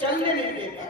चलने नहीं देता।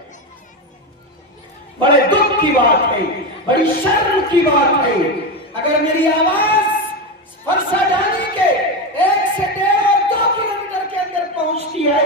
बड़े दुख की बात है, बड़ी शर्म की बात है, अगर मेरी आवाज फरसा डाली के 1 से 1.5 और 2 किलोमीटर के अंदर पहुंचती है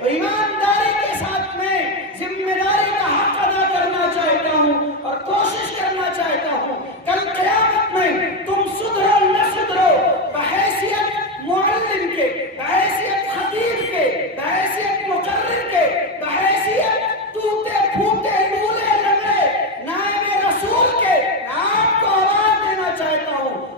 तो ईमानदारी के साथ में जिम्मेदारी का हक अदा करना चाहता हूं और कोशिश करना चाहता हूं कल क़यामत में तुम सुधरो न सुधरो, बहैसियत मुअल्लिम के, बहैसियत खतीब के, बहैसियत मुकर्रिर के, बहैसियत टूटे फूटे लूले लंगड़े नायब रसूल के, आपको आवाज देना चाहता हूं,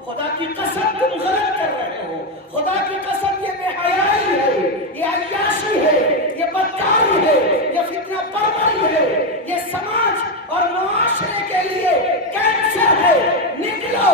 खुदा की कसम तुम गलत कर रहे हो। खुदा की कसम ये बेहयाई है, ये अय्याशी है, ये बदकारी है, ये फितना परवरी है, ये समाज और मुआशरे के लिए कैंसर है। निकलो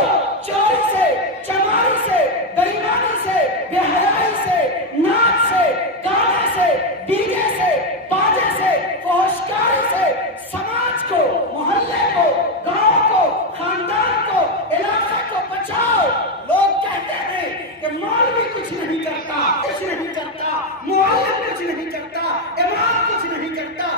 चोरी से, चमारी से, बेईमानी से, बेहयाई से, नाच से, गाने से, डीजे से, बाजे से, फहशकारी से समाज को, मोहल्ले को, गांव को, खानदान को, इलाके को बचाओ। लोग कहते हैं कि मौलवी कुछ नहीं करता, कुछ नहीं करता, मुअल्लिम कुछ नहीं करता, इमाम कुछ नहीं करता,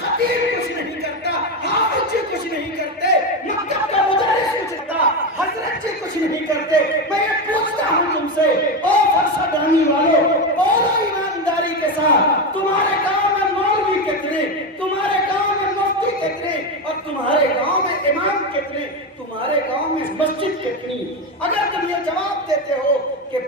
खतीब कुछ नहीं करता, हाफिज जी कुछ नहीं करते, मक्तब का मुदर्रिस कुछ नहीं करता, हजरत जी कुछ नहीं करते। मैं ये पूछता हूं तुमसे, ओ फरसा डालने वालों, बोलो ईमानदारी के साथ, तुम्हारे गांव में मौलवी कितने, तुम्हारे गांव में मुफ्ती कितने और तुम्हारे गांव में इमाम कितने, तुम्हारे गांव में मस्जिद कितनी? अगर तुम ये जवाब देते हो कि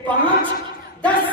5, 10,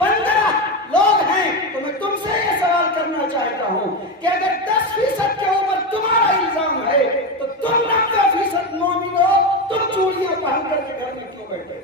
15 लोग हैं तो मैं तुमसे ये सवाल करना चाहता हूं कि अगर 10% के ऊपर तुम्हारा इल्जाम है तो तुम 90% मोमिन हो, तुम चूड़ियां पहन करके घर में क्यों बैठे?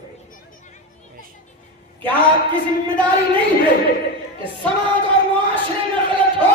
क्या आपकी जिम्मेदारी नहीं है कि समाज और मुआशरे में गलत हो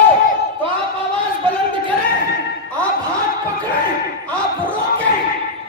तो आप आवाज बुलंद करें, आप हाथ पकड़ें, आप रोकें?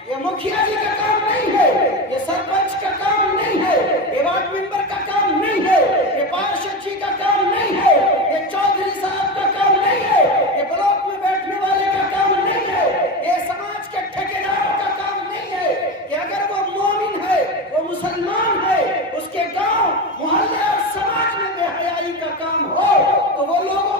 ये मुखिया जी का काम नहीं है, ये सरपंच का काम नहीं है, ये वार्ड मेंबर का काम नहीं है, ये पार्षद जी का काम नहीं है, ये चौधरी साहब का काम नहीं है, ये ब्लॉक में बैठने वाले का काम नहीं है, ये समाज के ठेकेदारों का काम नहीं है कि अगर वो मोमिन है, वो मुसलमान है, उसके गांव, मोहल्ले और समाज में बेहयाई का काम हो तो वो लोगों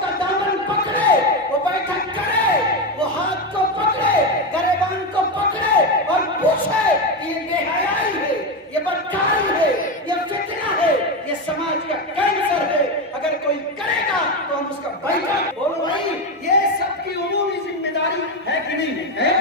का दामन पकड़े, वो बैठक करे, वो हाथ को पकड़े, गरेबान को पकड़े और पूछे ये बेहयाई है, ये बदकारी है, ये फितना है, ये समाज का कैंसर है। अगर कोई करेगा तो हम उसका बाइकाट। बोलो भाई, ये सबकी उमूमी जिम्मेदारी है कि नहीं है?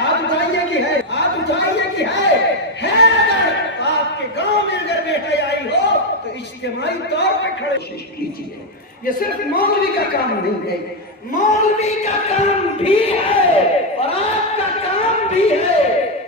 हाथ उठाइए कि है, हाथ उठाइए कि है अगर आपके गांव में अगर बेहयाई हो तो इज्तिमाई तौर पे खड़े कोशिश कीजिए। ये सिर्फ मौलवी का काम नहीं है, मौलवी का काम भी है और आपका काम भी है।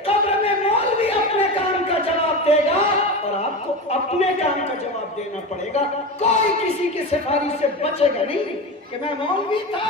कब्र में मौलवी अपने काम का जवाब देगा और आपको अपने काम का जवाब देना पड़ेगा। कोई किसी की सिफारिश से बचेगा नहीं कि मैं मौलवी था,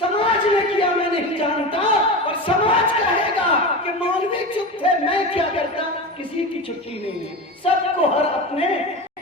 समाज ने किया मैं नहीं जानता, और समाज कहेगा कि मौलवी चुप थे, मैं क्या करता। किसी की छुट्टी नहीं है, सबको हर अपने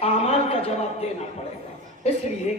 आमाल का जवाब देना पड़ेगा। इसलिए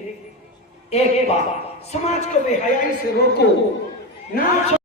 एक बात, समाज को बेहयाई से रोको ना।